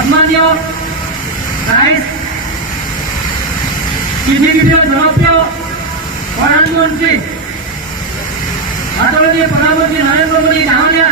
সন্মানীয় ৰাইজ পৃথিবীৰ জনপ্ৰিয় প্ৰধানমন্ত্ৰী আদৰণীয় প্ৰধানমন্ত্ৰী নৰেন্দ্ৰ মোদী ডাঙৰীয়া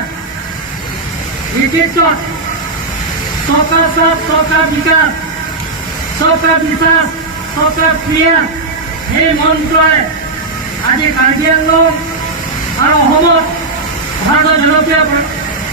নেতৃত্বত सबका साथ सबका विकास सबका विश्वास सबका क्रिया এই মন্ত্ৰই আজি কাৰ্বি আংলং আৰু অসমত ভাৰতৰ জনপ্ৰিয়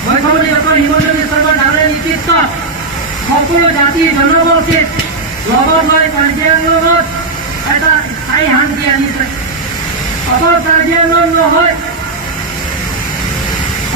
মুখ্যমন্ত্ৰী ডক্টৰ হিমন্ত বিশ্ব শৰ্মাৰ ডাঙৰীয়াৰ নেতৃত্বত সকলো জাতি জনগোষ্ঠীক লগত লৈ কাৰ্বি আংলঙত এটা স্থায়ী শান্তি আনিছে। অকল কাৰ্বি আংলং নহয়,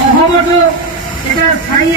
অসমতো এটা স্থায়ী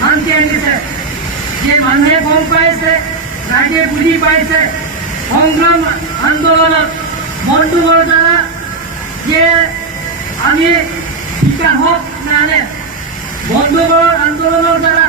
শান্তি আনিছে। যে মানুহে গম পাইছে, ৰাইজে বুজি পাইছে সংগ্ৰাম আন্দোলনত বন্ধুবৰ দ্বাৰা যে আমি বিকাশক নানে বন্ধুবৰ আন্দোলনৰ দ্বাৰা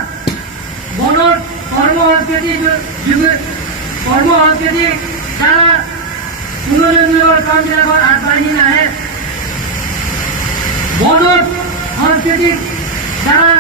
বনৰ কৰ্মসংস্কৃতি দ্বাৰা উন্নয়নমূলক কামবিলাকৰ আগবাঢ়ি নাহে। বনৰ সংস্কৃতিক দ্বাৰা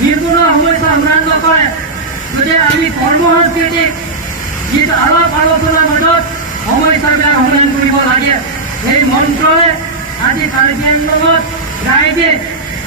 নিপুণ সমস্যা সমাধান নকৰে। গতিকে আমি কৰ্মসংস্কৃতিক যিটো আলাপ আলোচনাৰ মাজত সমস্যাবিলাক সমাধান কৰিব লাগে। সেই মন্ত্ৰই আজি কাৰ্বি আংলঙত ৰাইজে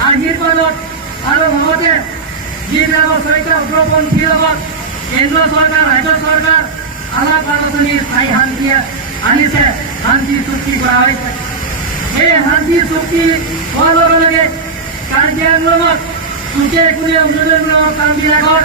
আশীৰ্বাদত আৰু লগতে যিবিলাকৰ সৈতে উগ্ৰপন্থীৰ লগত কেন্দ্ৰ চৰকাৰ ৰাজ্য চৰকাৰ আলাপ আলোচনীৰ স্থায়ী শান্তি আনিছে, শান্তি চুক্তি কৰা হৈছে। এই শান্তি চুক্তি হোৱাৰ লগে লগে কাৰ্বি আংলঙত চুকে কোনে উন্নয়নমূলক কামবিলাকৰ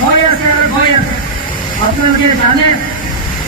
হৈ আছে আৰু গৈ আছে। আপোনালোকে জানে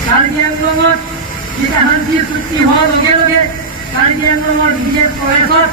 কাৰ্বি আংলঙত যেতিয়া শান্তি চুক্তি হোৱাৰ লগে লগে কাৰ্বি আংলঙৰ বিজেপি প্ৰয়াসত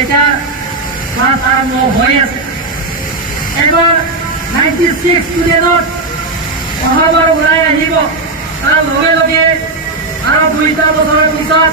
এতিয়া ক্লাছ আৰম্ভ হৈ আছে। এবাৰ 96 ষ্টুডেণ্টত অহাবাৰ ওলাই আহিব, তাৰ লগে লগে আৰু 2টা বছৰৰ পিছত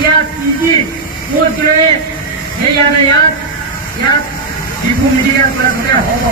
ইয়াত PG পোষ্ট গ্ৰেজুৱেট সেইকাৰণে ইয়াত ডিব্ৰু মেডিকেল কলেজতে হ'ব।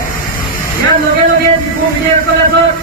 ইয়াৰ লগে লগে ডিব্ৰু মেডিকেল কলেজত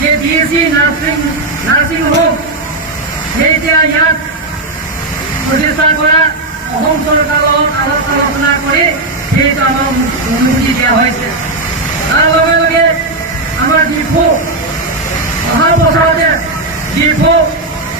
যে BSc নাৰ্ছিং হোম সেইতিয়া ইয়াত প্ৰতিষ্ঠা কৰা অসম চৰকাৰৰ লগত আলাপ আলোচনা কৰি সেইটো আমাক অনুমতি দিয়া হৈছে। তাৰ লগে লগে আমাৰ ডিব্ৰু অহা বছৰতে ডিব্ৰু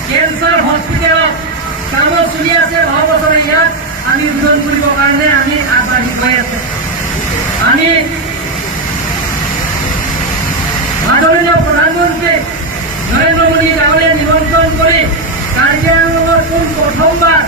কেঞ্চাৰ হস্পিটেলত কামত চলি আছে। অহা বছৰে ইয়াত আমি উন্নয়ন কৰিবৰ কাৰণে আমি আগবাঢ়ি গৈ আছে। আমি আদৰণীয় প্ৰধানমন্ত্ৰী নৰেন্দ্ৰ মোদী ডাঙৰীয়াক নিমন্ত্ৰণ কৰি কাৰ্বি আংলঙৰ পোন প্ৰথমবাৰ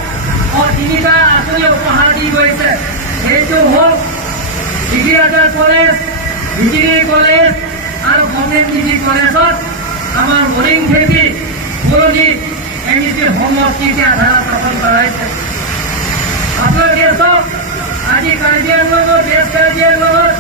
3টা আঁচনি উপহাৰ দি গৈছে। সেইটো হ'ল ডিগ্ৰী কলেজ, ডিগ্ৰী কলেজ আৰু গভৰ্ণমেণ্ট ডিগ্ৰী কলেজত আমাৰ বৰিং খেতি পুৰণি MEC সমষ্টিতে আধাৰত স্থাপন কৰা হৈছে। আপোনালোকে চাওক আজি কাৰ্বি আংলঙত বেষ্ট কাৰ্বি আংলঙত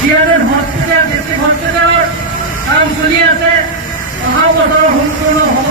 CRS হস্পিটেল ডিষ্ট্ৰিক্ট হস্পিটেলৰ কাম চলি আছে, অহা বছৰ সম্পূৰ্ণ হ'ব।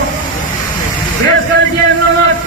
বেষ্ট কাৰ্বি আংলঙত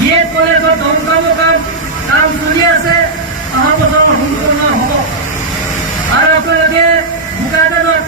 BEd কলেজত দমকামৰ কাম চলি আছে, অহা বছৰ সম্পূৰ্ণ হ'ব। আৰু আপোনালোকে বোকাজানত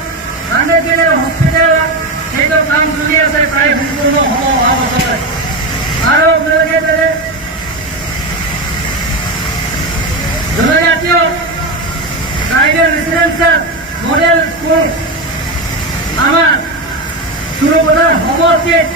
গান্ধী হস্পিটেলত সেইটো কাম চলি আছে, প্ৰায় সম্পূৰ্ণ হ'ব অহা বছৰে। আৰু আপোনালোকে জনজাতীয় ট্ৰাইবেল ৰেচিডেন্সিয়েল মডেল স্কুল আমাৰ চুৰুপথাৰ সমষ্টিত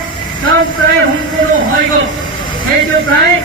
কাম প্ৰায় সম্পূৰ্ণ হৈ গ'ল। সেইটো প্ৰায়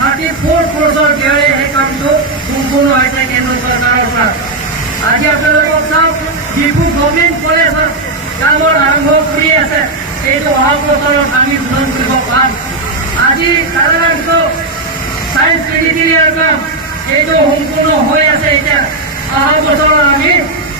34 crore ব্যয়েৰে সেই কামটো সম্পূৰ্ণ হৈছে কেন্দ্ৰ চৰকাৰৰ পৰা। আজি আপোনালোকক চাওক ডিব্ৰু গভৰ্ণমেণ্ট কলেজত কামৰ আৰম্ভ কৰি আছে, এইটো অহা বছৰত আমি উন্নয়ন কৰিব পাম। আজি কাৰাগাংশ চায়েন্স ক্ৰেডিটেৰিয়াৰ কাম এইটো সম্পূৰ্ণ হৈ আছে। এতিয়া অহা বছৰ আমি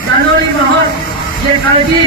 জানুৱাৰী মাহত যে কাৰ্বি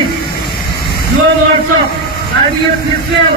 যুৱ মহোৎসৱ Karbi youth festival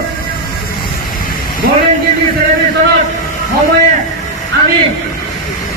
golden jubilee চেলিব্ৰেশ্যনত সময়ে আমি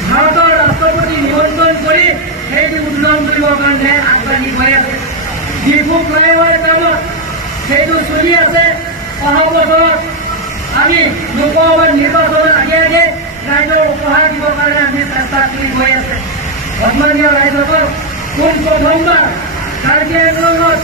ভাৰতৰ ৰাষ্ট্ৰপতি নিমন্ত্ৰণ কৰি সেইটো উন্নয়ন কৰিবৰ কাৰণে আগবাঢ়ি গৈ আছে। ডিব্ৰু ফ্লাইঅভাৰ কামত সেইটো চলি আছে। অহা বছৰত আমি লোকসভা নিৰ্বাচনৰ আগে আগে ৰাইজৰ উপহাৰ দিবৰ কাৰণে আমি চেষ্টা কৰি গৈ আছে। সন্মানীয় ৰাইজসকল, পোন প্ৰথমবাৰ কাৰ্বি আংলঙত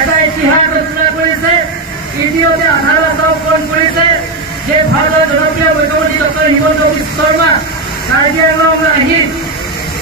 এটা ইতিহাস ৰচনা কৰিছে, ইতিমধ্যে আধাৰ ৰাস্তা পূৰণ কৰিছে যে ভাৰতৰ জনপ্ৰিয় মুখ্যমন্ত্ৰী ডক্টৰ হিমন্ত বিশ্ব শৰ্মা কাৰ্বি আংলং আহি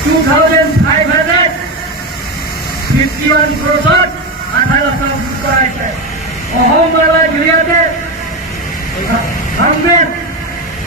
2500 51 crore 18 লাখ কৰাইছে অহম মেলাৰ জৰিয়তে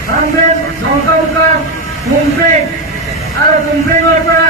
হামবেন জলকাউকা কুমপ্ৰেং আৰু কুমপ্ৰেঙৰ পৰা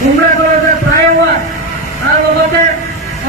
কুমৰাগড়তে ফ্লাইঅভাৰ তাৰ লগতে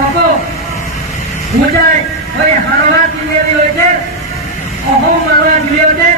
অকল বুজাই হৈ হাৰহা তিনিআলিলৈকে অহম মেলাৰ জৰিয়তে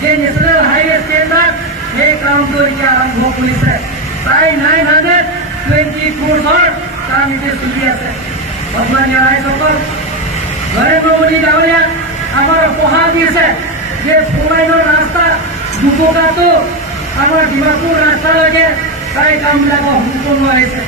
যে নেশ্যনেল হাইৱে ষ্টেণ্ডাৰ্ড সেই কামটো এতিয়া আৰম্ভ কৰিছে প্ৰায় 920 crore কাম এতিয়া চলি আছে সন্মানীয় ৰাইজসকল নৰেন্দ্ৰ মোদী ডাঙৰীয়াক আমাৰ উপহাৰ দিছে যে ফ'ৰলাইনৰ ৰাস্তা দুটকাটো আমাৰ ডিমাপুৰ ৰাস্তালৈকে প্ৰায় কামবিলাক সম্পূৰ্ণ হৈছে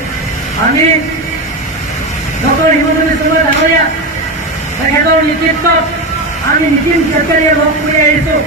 আমি ডক্টৰ হিমন্ত বিশ্ব শৰ্মা ডাঙৰীয়া তেখেতৰ নেতৃত্বত আমি নীতিন গাডকাৰীয়ে লগ কৰি আহিছোঁ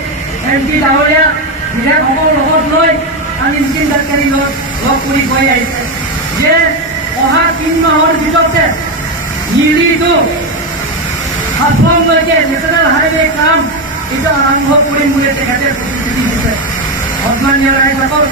MP ডাঙৰীয়া বিধায়কসকলৰ লগত লৈ আমি নীতিন গাডকাৰী লগ কৰি গৈ আহিছে যে অহা 3 মাহৰ ভিতৰতে দিল্লীটো হাফলংলৈকে নেশ্যনেল হাইৱে কাম এইটো আৰম্ভ কৰিম বুলি তেখেতে প্ৰতিশ্ৰুতি দিছে সন্মানীয় ৰাইজসকল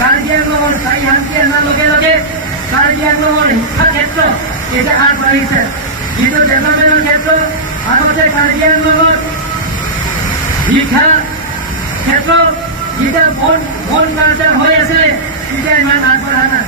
কাৰ্বি আংলঙৰ স্থায়ী শান্তি অনাৰ লগে লগে কাৰ্বি আংলঙৰ শিক্ষা ক্ষেত্ৰ এতিয়া আগবাঢ়িছে যিটো ডেভেলপমেণ্টৰ ক্ষেত্ৰত আগতে কাৰ্বি আংলঙত শিক্ষা ক্ষেত্ৰত যেতিয়া বন কালচাৰ হৈ আছিলে তেতিয়া ইমান আগবঢ়া নাই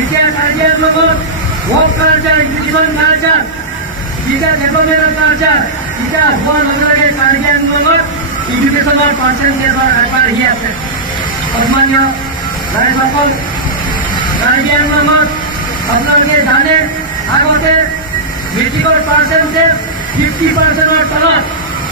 এতিয়া কাৰ্বি আংলঙত ৱৰ্ক কালচাৰ ইডুকেশ্যন কালচাৰ যেতিয়া ডেভেলপমেণ্টৰ কালচাৰ এতিয়া হোৱাৰ লগে লগে কাৰ্বি আংলঙত এডুকেশ্যনৰ পাৰ্চেণ্টেজৰ আগবাঢ়ি আছে সন্মানীয় ৰাইজসকল কাৰ্বি আংলঙত আপোনালোকে জানে আগতে মেট্ৰিকৰ পাৰ্চেণ্টেজ 50%ৰ তলত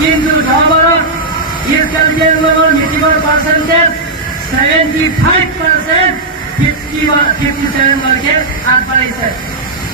কিন্তু 10 ইষ্ট কাৰ্বি আংলঙৰ মেট্ৰিকৰ পাৰ্চেণ্টেজ 75% 57লৈকে আগবাঢ়িছে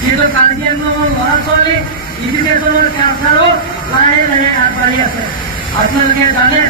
কিন্তু কাৰ্বি আংলঙৰ ল'ৰা ছোৱালী এডুকেশ্যনৰ কালচাৰো লাহে লাহে আগবাঢ়ি আছে আপোনালোকে জানে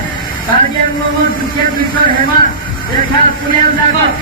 কাৰ্বি আংলঙৰ দুখীয়া বিশ্বৰ হেমা ৰেখা পৰিয়ালবিলাকত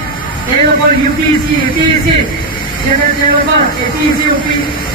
তেওঁলোকৰ UPSC APSC তেওঁলোকৰ APSC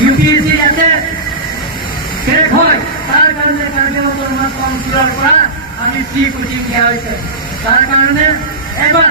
UPSC ইয়াতে শেষ হয় তাৰ কাৰণে কাৰ্বি আংলঙৰ কাউন্সিলৰ পৰা আমি ফ্ৰী কোচিং দিয়া হৈছে তাৰ কাৰণে এবাৰ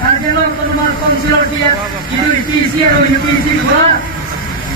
কাৰ্বি আংলঙৰ কাউন্সিলৰ দিয়া কিন্তু APSC আৰু UPSC পৰা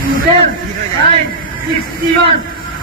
টোটেল প্ৰায় 61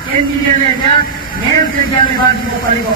কেণ্ডিডেটে ইয়াত মেইনছ এক্সাম এবাৰ দিব পাৰিব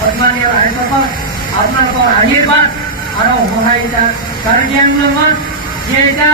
সন্মানীয় ৰাইজসকল আপোনালোকৰ আশীৰ্বাদ আৰু সহায়িতা কাৰ্বি আংলঙত যে এতিয়া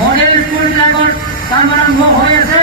মডেল স্কুলবিলাকত কাম আৰম্ভ হৈ আছে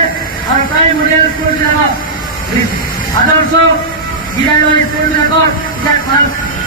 আৰু প্ৰায় মডেল স্কুলবিলাকত আদৰ্শ বিদ্যালয় স্কুলবিলাকত এতিয়া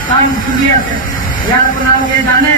কাম চলি আছে ইয়াৰ আপোনালোকে জানে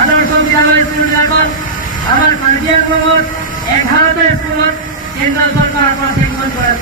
আদৰ্শ বিদ্যালয় স্কুলবিলাকত আমাৰ কাৰ্বি আংলঙত 11টা স্কুলত কেন্দ্ৰ চৰকাৰৰ পৰা স্যাংচন কৰে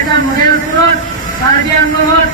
এটা মডেল স্কুলত কাৰ্বি আংলঙত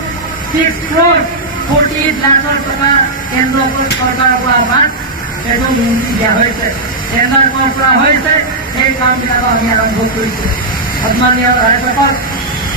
6 crore 48 লাখৰ টকা কেন্দ্ৰ চৰকাৰৰ পৰা আমাক এইটো মন্ত্ৰী দিয়া হৈছে টেণ্ডাৰ কৰা হৈছে সেই কামবিলাক আমি আৰম্ভ কৰিছোঁ সন্মানীয় ৰাইজসকল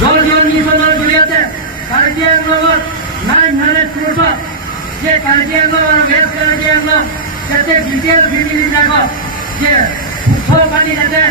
জল জীৱন মিছনৰ জৰিয়তে কাৰ্বি আংলঙত 900 crore যে কাৰ্বি আংলং আৰু ৱেষ্ট কাৰ্বি আংলং যাতে BPL ফেমিলিবিলাকক যে শুদ্ধ পানী যাতে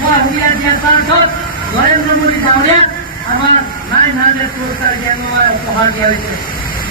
মই সুবিধা দিয়াৰ পাছত নৰেন্দ্ৰ মোদী ডাঙৰীয়াক আমাৰ 900 crore কাৰ্বি আংলঙে উপহাৰ দিয়া হৈছে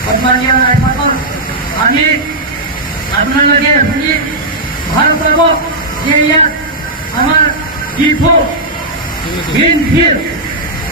সন্মানীয় ৰাইজসকল আমি আপোনালোকে শুনি ভাল পাব যে ইয়াত আমাৰ ডিফো গ্ৰীণফিল্ড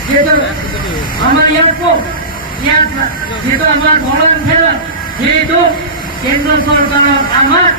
যিহেতু আমাৰ ইয়াত যিহেতু আমাৰ বনাঞ্চলত সেইটো কেন্দ্ৰ চৰকাৰৰ আমাক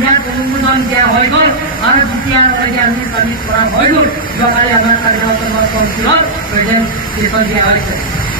ইয়াত অনুমোদন দিয়া হৈ গ'ল আৰু দ্বিতীয়লৈকে আমি চামিট কৰা হৈ গ'ল যোৱাকালি আমাৰ কাৰ্যকলাপ কাউন্সিলত প্ৰেজেণ্টেশ্যন দিয়া হৈছে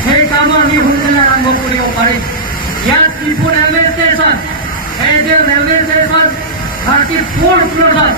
সেই কামো আমি সোনকালে আৰম্ভ কৰিব পাৰিম ইয়াত ডিফু ৰেলৱে ষ্টেচন এই যে ৰেলৱে ষ্টেচন 34 crore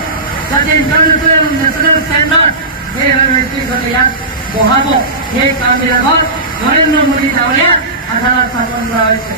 যাতে ইণ্টাৰনেশ্যনেল নেশ্যনেল ষ্টেণ্ডাৰ্ড সেই ৰেলৱে ষ্টেচন ইয়াত বহাব সেই কামবিলাকত নৰেন্দ্ৰ মোদী ডাঙৰীয়াক আধাৰত স্থাপন কৰা হৈছে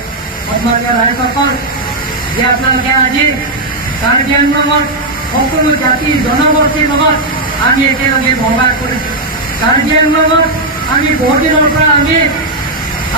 সন্মানীয় ৰাইজসকল যে আপোনালোকে আজি কাৰ্বি আংলঙত সকলো জাতি জনগোষ্ঠীৰ লগত আমি একেলগে বসবাস কৰিছোঁ কাৰ্বি আংলঙত আমি বহুত দিনৰ পৰা আমি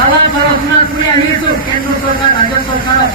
আলাপ আলোচনা কৰি আহিছোঁ কেন্দ্ৰ চৰকাৰ ৰাজ্য চৰকাৰত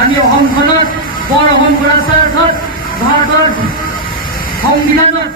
আমি অসমখনত বৰ অসম গঢ়াৰ স্বাৰ্থত ভাৰতৰ সংবিধানত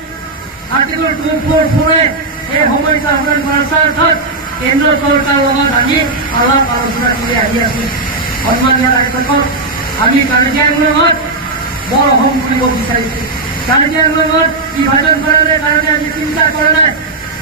আৰ্টিকল 244 এই সমস্যা সমাধান কৰাৰ স্বাৰ্থত কেন্দ্ৰ চৰকাৰৰ লগত আমি আলাপ আলোচনা কৰি আহি আছোঁ সন্মানীয় ৰাইজসকল আমি কাৰ্বি আংলঙত বৰ অসম কৰিব বিচাৰিছোঁ কাৰ্বি আংলঙত বিভাজন কৰাৰ কাৰণে আমি চিন্তা কৰা নাই।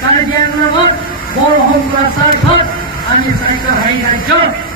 কাৰ্বি আংলঙত বৰ অসম কৰাৰ স্বাৰ্থত আমি স্বায়ত্তশাসী ৰাজ্য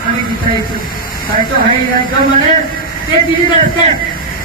আমি বিচাৰিছোঁ। স্বায়ত্তশাসী ৰাজ্য মানে এই তিনিটা ষ্টেট।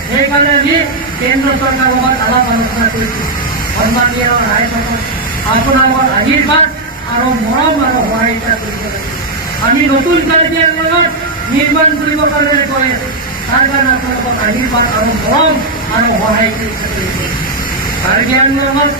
সেইকাৰণে আমি কেন্দ্ৰ চৰকাৰৰ লগত আলাপ আলোচনা কৰিছোঁ। সন্মানীয় ৰাইজসকল, আপোনালোকৰ আশীৰ্বাদ আৰু মৰম আৰু সহায়িতা কৰিব লাগিব। আমি নতুন কাৰ্বি আংলঙত নিৰ্মাণ কৰিবৰ কাৰণে কৈ আছোঁ। তাৰ কাৰণে আপোনালোকৰ আশীৰ্বাদ আৰু মৰম আৰু সহায়িতা কৰিব। কাৰ্বি আংলঙত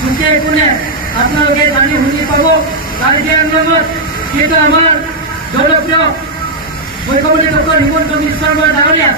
চুকে কোণে আপোনালোকে জানি শুনি পাব, কাৰ্বি আংলঙত যিহেতু আমাৰ জনপ্ৰিয় মুখ্যমন্ত্ৰী ডক্টৰ হিমন্ত বিশ্ব শৰ্মা ডাঙৰীয়া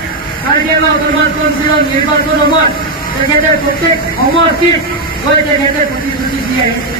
কাৰ্বি আংলং অট'নমাছ কাউন্সিলৰ নিৰ্বাচন সময়ত তেখেতে প্ৰত্যেক সমষ্টিত গৈ তেখেতে প্ৰতিশ্ৰুতি দি আহিছে।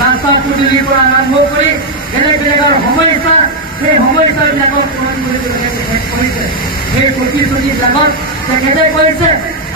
ৰাস্তা পদূলিৰ পৰা আৰম্ভ কৰি বেলেগ বেলেগ সমস্যা, সেই সমস্যাবিলাকক পূৰণ কৰিবলৈ তেখেতে কৰিছে। সেই প্ৰতিশ্ৰুতিবিলাকত তেখেতে কৈছে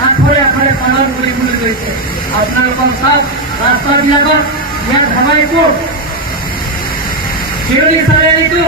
আখৰে আখৰে পালন কৰিবলৈ গৈছে। আপোনালোকৰ চাওক, ৰাস্তাবিলাকত ইয়াত হাবাইপুৰ শিৰণী চাৰিআলিটো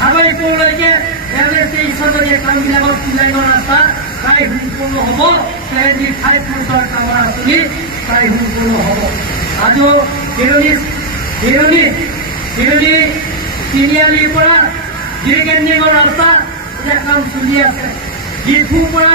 হাবাইপুৰলৈকে ৰেলৱে ষ্টেচনলৈকে কামবিলাকত লাইনৰ ৰাস্তা প্ৰায় সম্পূৰ্ণ হ'ব। 75% কামৰ আঁচনি প্ৰায় সম্পূৰ্ণ হ'ব। আৰু শিৰণী তিনিআলিৰ পৰা গিৰিকেন্দ্ৰিঙৰ ৰাস্তা এতিয়া কাম চলি আছে। ডিফুৰ পৰা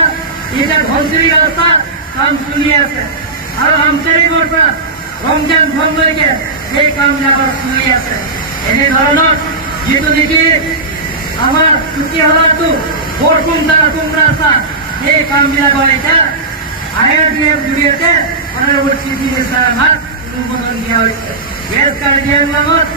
এতিয়া ধনচিৰি ৰাস্তা কাম চলি আছে। আৰু আমচেৰিঙৰ পৰা ৰমজান ভ্ৰমলৈকে সেই কামবিলাকত চলি আছে। এনেধৰণৰ যিটো নেকি আমাৰ চুক্তিশালাটো বৰকুণ্টা ৰাস্তা, সেই কামবিলাকৰ এতিয়া IRDF জৰিয়তে অনাৰবল চিফ মিনিষ্টাৰ আমাক অনুমোদন দিয়া হৈছে। ৱেষ্ট কাৰ্বি আংলঙত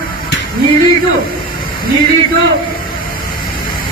নিৰিটো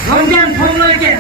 ৰমজান ভ্ৰমলৈকে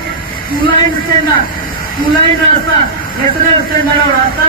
2 লাইন ৰাস্তা, নেশ্যনেল ষ্টেণ্ডাৰ্ডৰ ৰাস্তা,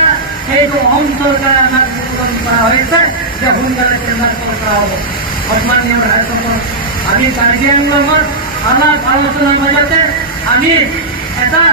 সেইটো অসম চৰকাৰে আমাক অনুমোদন কৰা হৈছে যে সোনকালে ষ্টেণ্ডাৰ্ড কৰা হ'ব। সন্মানীয় ৰাইজসকল, আমি কাৰ্বি আংলঙত আলাপ আলোচনাৰ মাজতে আমি এটা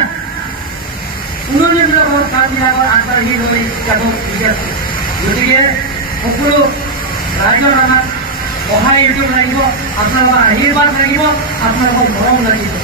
উন্নয়নমূলক কামবিলাকৰ আগবাঢ়ি লৈ যাব বিচাৰিছোঁ। গতিকে সকলো ৰাইজৰ আমাক সহায় লাগিব, আপোনালোকৰ আশীৰ্বাদ লাগিব, আপোনালোকৰ মৰম লাগিব।